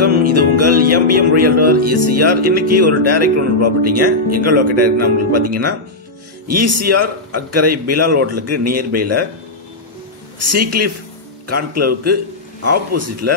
வணக்கம், இது உங்கள் MBM Realtor ECR. இன்னைக்கு ஒரு டைரக்ட் ஓனர் ப்ராப்பர்ட்டிங்க. எங்க லொகேட் ஆயிருக்குன்னா உங்களுக்கு பாத்தீங்கன்னா ECR அக்கரை பிலால் ஹோட்டலுக்கு நியர்பைல சீக்லிஃப் கான்க்ளவுக்கு ஆப்போசிட்ல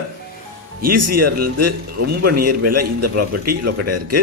ECR இருந்து ரொம்ப நியர்பைல இந்த ப்ராப்பர்ட்டி லொகேட் ஆயிருக்கு.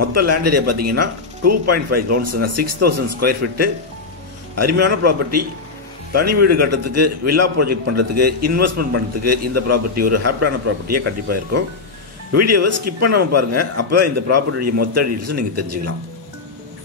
மொத்த லேண்ட் ஏரியா பாத்தீங்கன்னா 2.5 கிரவுண்ட்ஸ்ங்க, 6000 ஸ்கொயர் ஃபீட். அருமையான ப்ராப்பர்ட்டி. தனி வீடு கட்டுறதுக்கு, வில்லா ப்ராஜெக்ட் பண்ணுறதுக்கு, இன்வெஸ்ட்மெண்ட் பண்ணுறதுக்கு இந்த ப்ராப்பர்ட்டி ஒரு ஹாப்பியான ப்ராப்பர்ட்டியாக கண்டிப்பாக இருக்கும். வீடியோவை ஸ்கிப் பண்ணாமல் பாருங்கள், அப்போ தான் இந்த ப்ராப்பர்ட்டியுடைய மொத்த டீட்டெயில்ஸும் நீங்கள் தெரிஞ்சுக்கலாம்.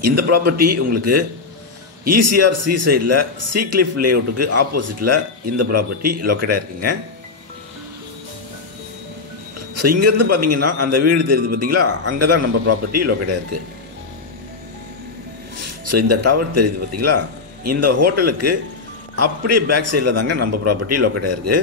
இந்த ப்ராப்பர்ட்டி உங்களுக்கு ECR சி சைடில் சீக்லிஃப் லேஅவுட்டுக்கு ஆப்போசிட்டில் இந்த ப்ராப்பர்ட்டி லொக்கேட் ஆகிருக்குங்க. ஸோ இங்கேருந்து பார்த்தீங்கன்னா அந்த வீடு தெரியுது பார்த்தீங்களா, அங்கே தான் நம்ம ப்ராப்பர்ட்டி லொக்கேட் ஆகிருக்கு. ஸோ இந்த டவர் தெரியுது பார்த்தீங்களா, இந்த ஹோட்டலுக்கு அப்படியே பேக் சைடில் தாங்க நம்ம ப்ராப்பர்ட்டி லொக்கேட் ஆயிருக்கு.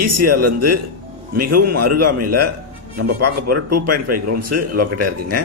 ECRலேருந்து மிகவும் அருகாமையில் நம்ம பார்க்க போகிற 2.5 கிரவுண்ட்ஸு லொக்கேட் ஆயிருக்குங்க.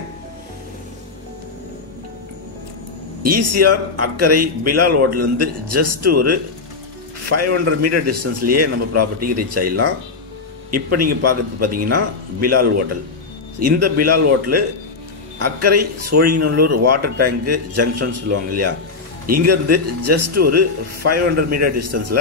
ECR அக்கரை பிலால் ஹோட்டலேருந்து ஜஸ்ட் ஒரு 500 மீட்டர் டிஸ்டன்ஸ்லேயே நம்ம ப்ராப்பர்ட்டிக்கு ரீச் ஆகிடலாம். இப்போ நீங்கள் பார்க்குறது பார்த்தீங்கன்னா பிலால் ஹோட்டல். இந்த பிலால் ஹோட்டலு அக்கரை சோழிங்கநல்லூர் வாட்டர் டேங்கு ஜங்ஷன் சொல்லுவாங்க இல்லையா, இங்கேருந்து ஜஸ்ட் ஒரு 500 மீட்டர் டிஸ்டன்ஸில்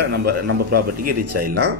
நம்ம ப்ராப்பர்ட்டிக்கு ரீச் ஆகிடலாம்.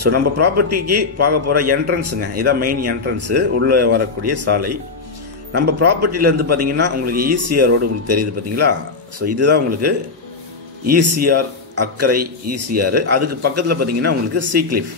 ஸோ நம்ம ப்ராப்பர்ட்டிக்கு பார்க்க போகிற என்ட்ரன்ஸுங்க, இதான் மெயின் என்ட்ரன்ஸு, உள்ளே வரக்கூடிய சாலை. நம்ம ப்ராப்பர்ட்டியிலேருந்து பார்த்தீங்கன்னா உங்களுக்கு ECR ரோடு உங்களுக்கு தெரியுது பார்த்தீங்களா. ஸோ இதுதான் உங்களுக்கு ECR அக்கரை ECR. அதுக்கு பக்கத்தில் பார்த்தீங்கன்னா உங்களுக்கு சீக்லிஃப்.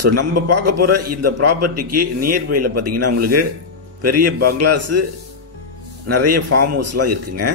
ஸோ நம்ம பார்க்க போகிற இந்த ப்ராப்பர்ட்டிக்கு நியர்பையில் பார்த்தீங்கன்னா உங்களுக்கு பெரிய பங்களாஸு, நிறைய ஃபார்ம் ஹவுஸ்லாம் இருக்குங்க.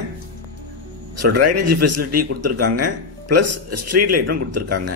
ஸோ ட்ரைனேஜ் ஃபெசிலிட்டி கொடுத்துருக்காங்க, ப்ளஸ் ஸ்ட்ரீட் லைட்டும் கொடுத்துருக்காங்க.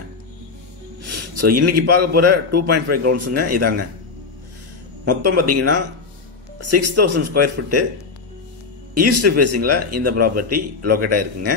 ஸோ இன்னைக்கு பார்க்க போகிற 2.5 கிரவுண்ட்ஸுங்க இதாங்க. மொத்தம் பார்த்தீங்கன்னா 6000 ஸ்கொயர் ஃபீட்டு ஈஸ்ட் ஃபேஸிங்கில் இந்த ப்ராப்பர்ட்டி லொக்கேட் ஆகிருக்குங்க.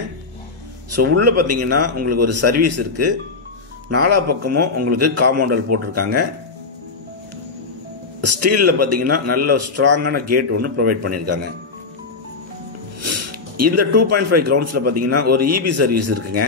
ஸோ உள்ளே பார்த்தீங்கன்னா உங்களுக்கு ஒரு சர்வீஸ் இருக்குது. நாலா பக்கமும் உங்களுக்கு காம்பவுண்டல் போட்டிருக்காங்க. ஸ்டீலில் பார்த்தீங்கன்னா நல்ல ஸ்ட்ராங்கான கேட் ஒன்று ப்ரொவைட் பண்ணியிருக்காங்க. இந்த 2.5 கிரவுண்ட்ஸில் பார்த்தீங்கன்னா ஒரு EB சர்வீஸ் இருக்குங்க.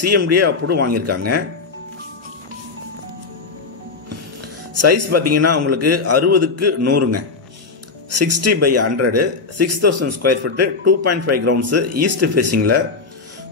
CMDA அப்படி வாங்கியிருக்காங்க. சைஸ் பார்த்தீங்கன்னா உங்களுக்கு 60க்கு 100ங்க, 60/100, 6000 ஸ்கொயர் ஃபீட்டு, 2.5 கிரவுண்ட்ஸு ஈஸ்ட் ஃபேஸிங்கில்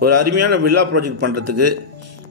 ஒரு அருமையான வில்லா ப்ராஜெக்ட் பண்ணுறதுக்கு,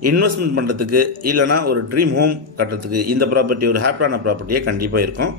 இன்வெஸ்ட்மெண்ட் பண்ணுறதுக்கு, இல்லைனா ஒரு ட்ரீம் ஹோம் கட்டுறதுக்கு இந்த ப்ராப்பர்ட்டி ஒரு ஹாப்பியான ப்ராப்பர்ட்டியாக கண்டிப்பாக இருக்கும்.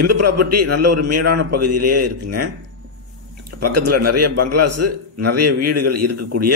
இந்த ப்ராப்பர்ட்டி நல்ல ஒரு மேடான பகுதியிலேயே இருக்குங்க. பக்கத்தில் நிறைய பங்களாஸு, நிறைய வீடுகள் இருக்கக்கூடிய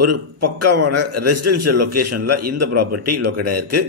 ஒரு பக்காவான ரெசிடென்ஷியல் லொக்கேஷனில் இந்த ப்ராப்பர்ட்டி லொக்கேட் ஆகிருக்கு.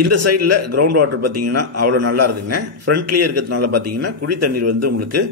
இந்த சைடில் கிரவுண்ட் வாட்டர் பார்த்தீங்கன்னா அவ்வளோ நல்லா இருக்குங்க. ஃப்ரண்ட்லேயே இருக்கிறதுனால பார்த்தீங்கன்னா குடி தண்ணீர் வந்து உங்களுக்கு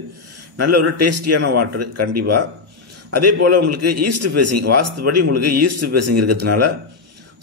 நல்ல ஒரு டேஸ்டியான வாட்டர் கண்டிப்பாக. அதே போல் உங்களுக்கு ஈஸ்ட் ஃபேஸிங், வாஸ்துபடி உங்களுக்கு ஈஸ்ட் ஃபேஸிங் இருக்கிறதுனால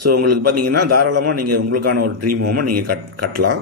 ஸோ உங்களுக்கு பார்த்தீங்கன்னா தாராளமாக நீங்கள் உங்களுக்கான ஒரு ட்ரீம் ஹோமை நீங்கள் கட்டலாம்.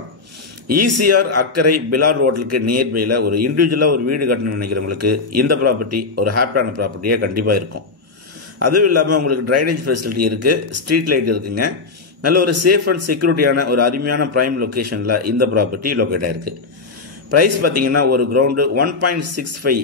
ECR அக்கரை பிலால் ஹோட்டலுக்கு நியர்பையில் ஒரு இண்டிவிஜுவலாக ஒரு வீடு கட்டணும்னு நினைக்கிறவங்களுக்கு இந்த ப்ராப்பர்ட்டி ஒரு ஹாப்பியான ப்ராப்பர்ட்டியாக கண்டிப்பாக இருக்கும். அதுவும் இல்லாமல் உங்களுக்கு ட்ரைனேஜ் ஃபெசிலிட்டி இருக்குது, ஸ்ட்ரீட் லைட் இருக்குங்க. நல்ல ஒரு சேஃப் அண்ட் செக்யூரிட்டியான ஒரு அருமையான ப்ரைம் லொக்கேஷனில் இந்த ப்ராப்பர்ட்டி லொக்கேட் ஆகிருக்கு. ப்ரைஸ் பார்த்தீங்கன்னா ஒரு கிரவுண்டு 1.65,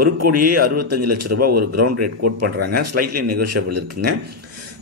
1,65,00,000 ரூபாய் ஒரு கிரவுண்ட் ரேட் கோட் பண்ணுறாங்க. ஸ்லைட்லி நெகோஷியபிள் இருக்குங்க.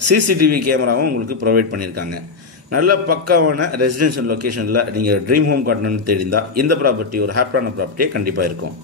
CCTV கேமராவும் உங்களுக்கு ப்ரொவைட் பண்ணியிருக்காங்க. நல்ல பக்காவான ரெசிடென்ஷியல் லொக்கேஷனில் நீங்கள் ட்ரீம் ஹோம் கட்டணும்னு தெரிந்தால் இந்த ப்ராப்பர்ட்டி ஒரு ஹாப்பியான ப்ராப்பர்ட்டியே கண்டிப்பாக இருக்கும்.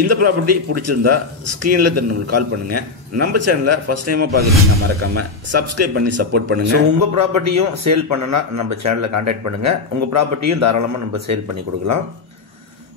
இந்த ப்ராப்பர்ட்டி பிடிச்சிருந்தா ஸ்க்ரீனில் தெரிஞ்சவங்களுக்கு கால் பண்ணுங்கள். நம்ம சேனலில் ஃபஸ்ட் டைமாக பார்க்குறீங்கன்னா மறக்காமல் சப்ஸ்கிரைப் பண்ணி சப்போர்ட் பண்ணுங்கள். ஸோ உங்கள் ப்ராப்பர்ட்டியும் சேல் பண்ணனா நம்ம சேனலில் கான்டாக்ட் பண்ணுங்கள். உங்கள் ப்ராப்பர்ட்டியும் தாராளமாக நம்ம சேல் பண்ணி கொடுக்கலாம்.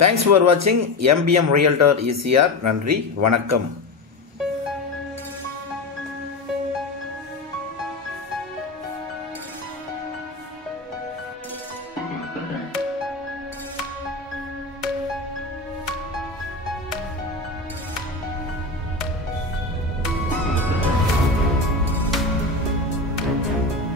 தேங்க்ஸ் ஃபார் வாட்சிங் MBM Realtor ECR. நன்றி, வணக்கம்.